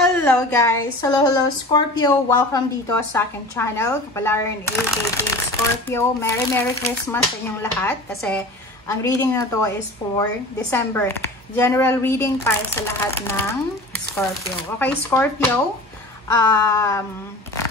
Hello guys! Hello Scorpio! Welcome dito sa aking channel, Kapalaran 888 Scorpio. Merry Christmas sa inyong lahat kasi ang reading na to is for December. General reading para sa lahat ng Scorpio. Okay, Scorpio,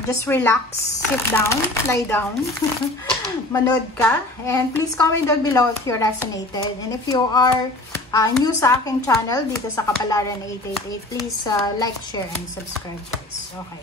just relax, sit down, lie down, manood ka, and please comment down below if you resonated. And if you are new sa aking channel dito sa Kapalaran 888, please like, share, and subscribe guys. Okay.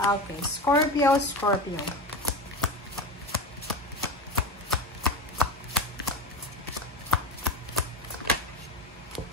Okay, Scorpio.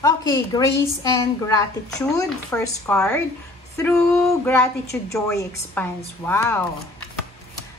Okay, grace and gratitude. First card, through gratitude, joy expands. Wow.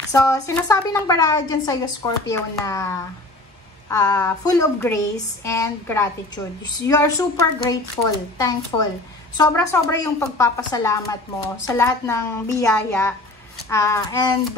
So, sinasabi ng baraha dyan sa iyo, Scorpio, na full of grace and gratitude. You are super grateful, thankful. Sobra-sobra yung pagpapasalamat mo sa lahat ng biyaya. And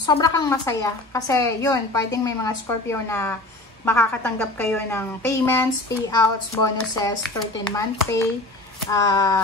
sobra kang masaya. Kasi yun, pwedeng may mga Scorpio na makakatanggap kayo ng payments, payouts, bonuses, 13-month pay,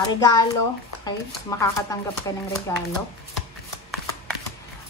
regalo. Okay? Makakatanggap ka ng regalo.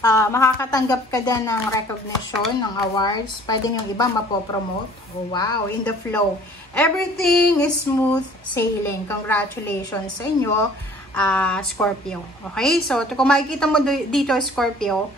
Makakatanggap ka din ng recognition, ng awards. Pwede yung iba mapopromote. Oh, wow, in the flow. Everything is smooth sailing. Congratulations sa inyo, Scorpio. Okay, so kung makikita mo dito, Scorpio,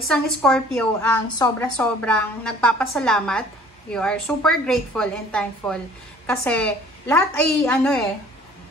isang Scorpio ang sobra-sobrang nagpapasalamat. You are super grateful and thankful. Kasi lahat ay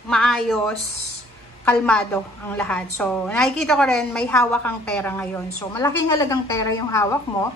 maayos, kalmado ang lahat. So, nakikita ko rin, may hawak ang pera ngayon. So, malaking halagang pera yung hawak mo.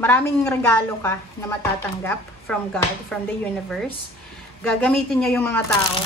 Maraming regalo ka na matatanggap from God, from the universe. Gagamitin niya yung mga tao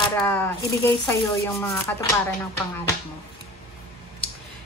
para ibigay sa'yo yung mga katuparan ng pangarap mo.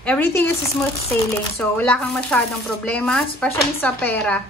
Everything is smooth sailing. So, wala kang masyadong problema, especially sa pera.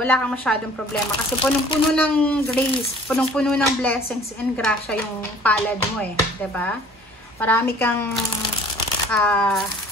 Wala kang masyadong problema kasi punong-puno ng grace, punong-puno ng blessings and grasya yung palad mo eh, 'di ba? Marami kang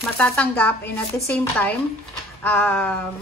matatanggap and at the same time,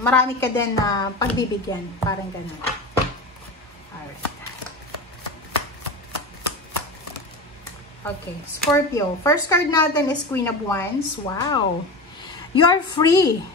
marami ka din na pagbibigyan, parang ganun. Alright. Okay, Scorpio. First card natin is Queen of Wands. Wow. You are free.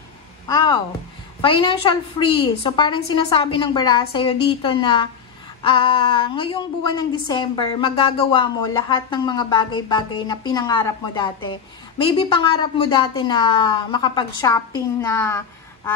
Wow. Financial free. So, parang sinasabi ng baraha sa'yo dito na ngayong buwan ng December, magagawa mo lahat ng mga bagay-bagay na pinangarap mo dati. Maybe pangarap mo dati na makapag-shopping na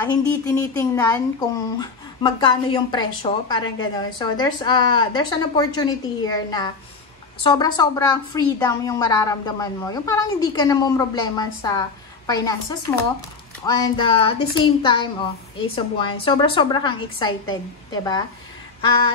hindi tinitingnan kung magkano yung presyo. Parang gano'n. So, there's an opportunity here na sobra-sobrang freedom yung mararamdaman mo. Yung parang hindi ka na mo problema sa finances mo. And at the same time, Ace of Wands, sobra-sobra kang excited, diba?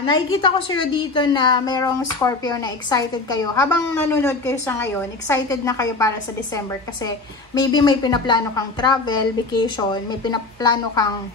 Nakikita ko sa'yo dito na merong Scorpio na excited kayo. Habang nanonood kayo sa ngayon, excited na kayo para sa December kasi maybe may pinaplano kang travel, vacation, may pinaplano kang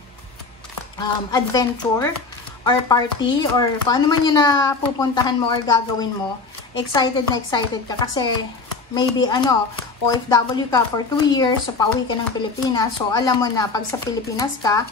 adventure or party or kung ano man yun na pupuntahan mo or gagawin mo. Excited ka kasi maybe OFW ka for 2 years, so pauwi ka ng Pilipinas, so alam mo na pag sa Pilipinas ka,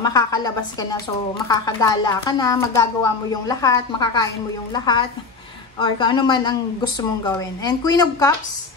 makakalabas ka na, so makakagala ka na, magagawa mo yung lahat, makakain mo yung lahat, or kung ano man ang gusto mong gawin. And Queen of Cups,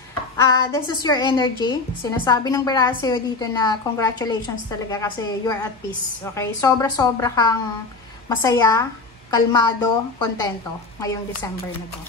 this is your energy. Sinasabi ng baraha sa'yo dito na congratulations talaga kasi you're at peace. Okay? Sobra-sobra kang masaya, kalmado, kontento ngayong December na to.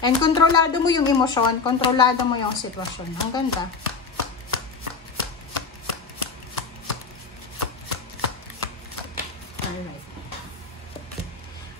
And kontrolado mo yung emosyon, kontrolado mo yung sitwasyon. Ang ganda. Alright.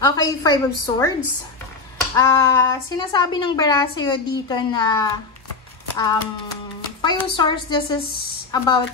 Okay, Five of Swords. Sinasabi ng baraha sa'yo dito na Five of Swords, this is about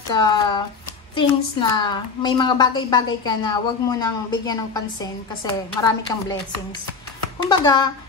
things na may mga bagay-bagay ka na wag mo nang bigyan ng pansin kasi marami kang blessings. Kumbaga,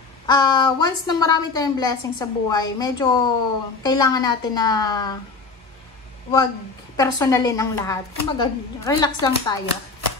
once na marami tayong blessings sa buhay, medyo kailangan natin na wag personalin ang lahat. Kumbaga, relax lang tayo.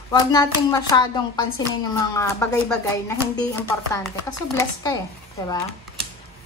Wag nating masyadong pansinin yung mga bagay-bagay na hindi importante. Kasi blessed ka eh. Diba?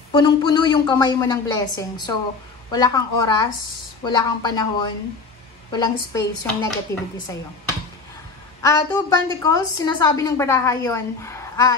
Punong-puno yung kamay mo ng blessing. So, wala kang oras, wala kang panahon, walang space yung negativity sa'yo. Two of Pentacles, sinasabi ng baraha yun.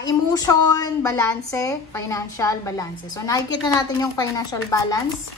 Emotion, balance, financial balance. So, nakikita natin yung financial balance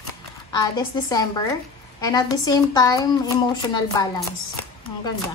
this December. And at the same time, emotional balance. Ang ganda.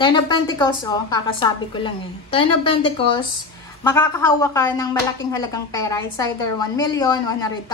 Ten of Pentacles, kakasabi ko lang eh. Ten of Pentacles, makakahawa ka ng malaking halagang pera. It's either 1 million, 100,000,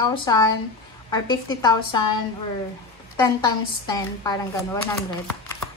or 50,000, or 10 times 10, parang gano'n, 100.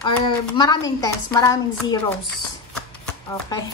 Or maraming tens, maraming zeros. Okay.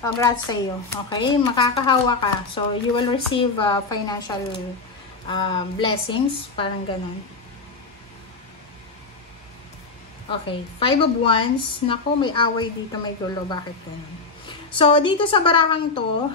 Congrats sa iyo. Okay, makakahawa ka. So, you will receive financial blessings, parang gano'n. Okay, 5 of Wands. Naku, may away dito, may gulo. Bakit ganun? So, dito sa barahang to,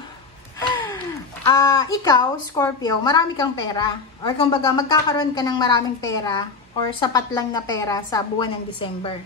ikaw, Scorpio, marami kang pera. Or kumbaga, magkakaroon ka ng maraming pera or sapat lang na pera sa buwan ng December.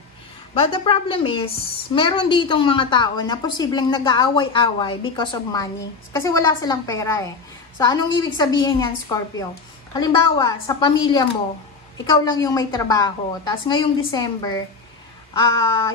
But the problem is, meron ditong mga tao na posibleng nag-aaway-away because of money. Kasi wala silang pera eh. So, anong ibig sabihin yan, Scorpio? Halimbawa, sa pamilya mo, ikaw lang yung may trabaho. Tapos ngayong December,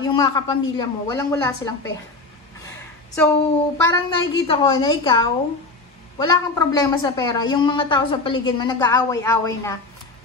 yung mga kapamilya mo, walang-wala silang pera. So, parang nakikita ko na ikaw, wala kang problema sa pera. Yung mga tao sa paligid mo, nag-aaway-away na.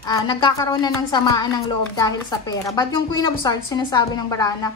Nagkakaroon na ng samaan ng loob dahil sa pera. But yung Queen of Swords, sinasabi ng barana,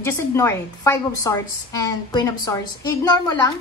just ignore it. 5 of Swords and Queen of Swords. Ignore mo lang.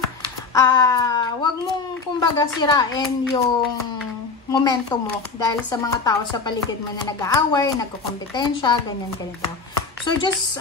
Wag mong, kumbaga, sirain yung momentum mo dahil sa mga tao sa paligid mo na nag-aaway, nagkukompetensya, ganyan, ganito. So, just,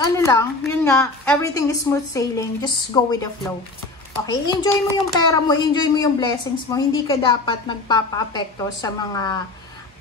yun nga, everything is smooth sailing. Just go with the flow. Okay? Enjoy mo yung pera mo, enjoy mo yung blessings mo. Hindi ka dapat nagpapa-apekto sa mga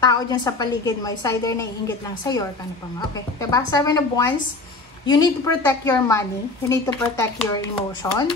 tao dyan sa paligid mo. It's either naiingit lang sa'yo or paano pa mo. Okay? Diba? 7 of Wands, you need to protect your money. You need to protect your emotion.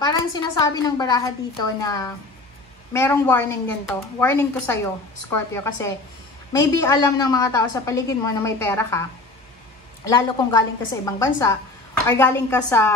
Parang sinasabi ng baraha dito na merong warning din to. Warning to sa'yo, Scorpio, kasi maybe alam ng mga tao sa paligid mo na may pera ka, lalo kung galing ka sa ibang bansa or galing ka sa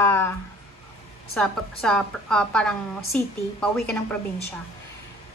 parang city, pauwi ka ng probinsya.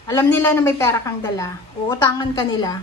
Alam nila na may pera kang dala, uutangan ka nila.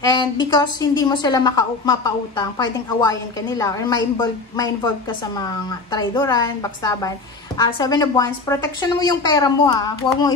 And because hindi mo sila mapautang, pwedeng awayan ka nila or ma-involve ka sa mga traidoran, baksaban. 7 of Wands, protection mo yung pera mo Huwag mong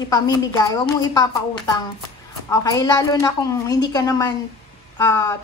ipamimigay, huwag mong ipapautang. Okay? Lalo na kung hindi ka naman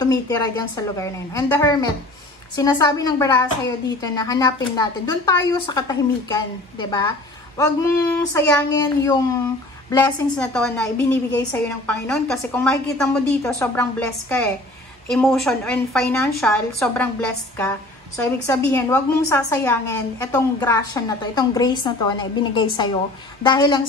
tumitira dyan sa lugar na yun. And the Hermit, sinasabi ng baraha sa'yo dito na hanapin natin. Doon tayo sa katahimikan, 'di ba? Huwag mong sayangin yung blessings na to na ibinibigay sa'yo ng Panginoon. Kasi kung makikita mo dito, sobrang blessed ka eh. Emotion and financial, sobrang blessed ka. So, ibig sabihin, huwag mong sasayangin itong grasya na to, itong grace na to na ibinigay sa'yo. Dahil lang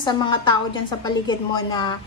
sa mga tao dyan sa paligid mo na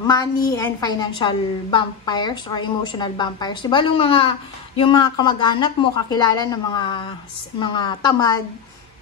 money and financial vampires or emotional vampires. Diba yung mga kamag-anak mo, kakilala ng mga tamad,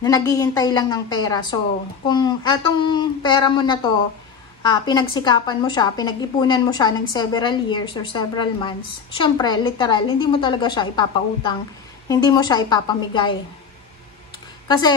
na naghihintay lang ng pera. So, kung etong pera mo na to, pinagsikapan mo siya, pinag-ipunan mo siya ng several years or several months, syempre, literal, hindi mo talaga siya ipapautang, hindi mo siya ipapamigay. Kasi,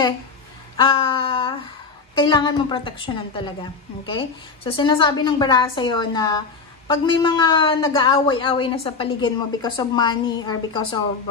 kailangan mong proteksyonan talaga. Okay? So, sinasabi ng baraha sa'yo na pag may mga nag-aaway-away na sa paligid mo because of money or because of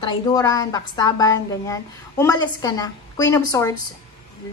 traidoran, backstaban, ganyan, umalis ka na. Queen of Swords,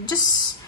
just,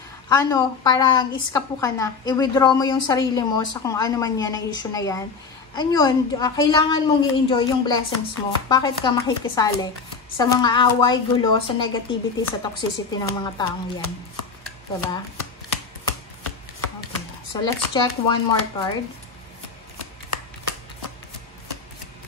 parang iskapo ka na. I-withdraw mo yung sarili mo sa kung ano man yan, ang issue na yan. Ayun, kailangan mong i-enjoy yung blessings mo. Bakit ka makikisali sa mga away, gulo, sa negativity, sa toxicity ng mga taong yan? Diba? Okay. So, let's check one more card.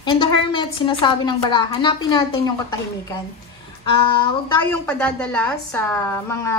And the Hermit, sinasabi ng baraha, hanapin natin yung katahimikan. Huwag tayong padadala sa mga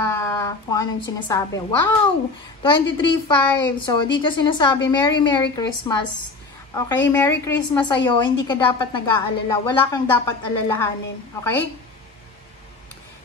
kung anong sinasabi. Wow! 23-5. So, dito sinasabi, Merry Christmas. Okay? Merry Christmas sa'yo. Hindi ka dapat nag-aalala. Wala kang dapat alalahanin. Okay?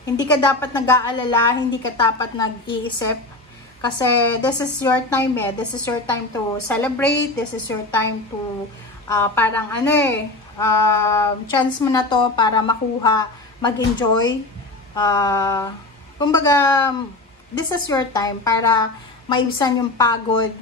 Hindi ka dapat nag-aalala. Hindi ka dapat nag-iisip Kasi this is your time This is your time to celebrate. This is your time to parang chance mo na to para makuha, mag-enjoy. Kumbaga, this is your time para maibsan yung pagod.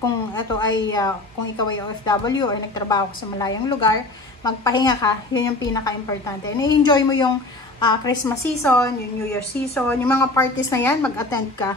Kung ito ay, kung ikaw ay OFW or nagtrabaho sa malayang lugar, magpahinga ka. Yun yung pinaka-importante. I-enjoy mo yung Christmas season, yung New Year season, yung mga parties na yan, mag-attend ka.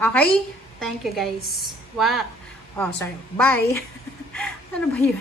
Okay? Thank you guys. Wow. Oh, sorry. Bye. Ano ba yun?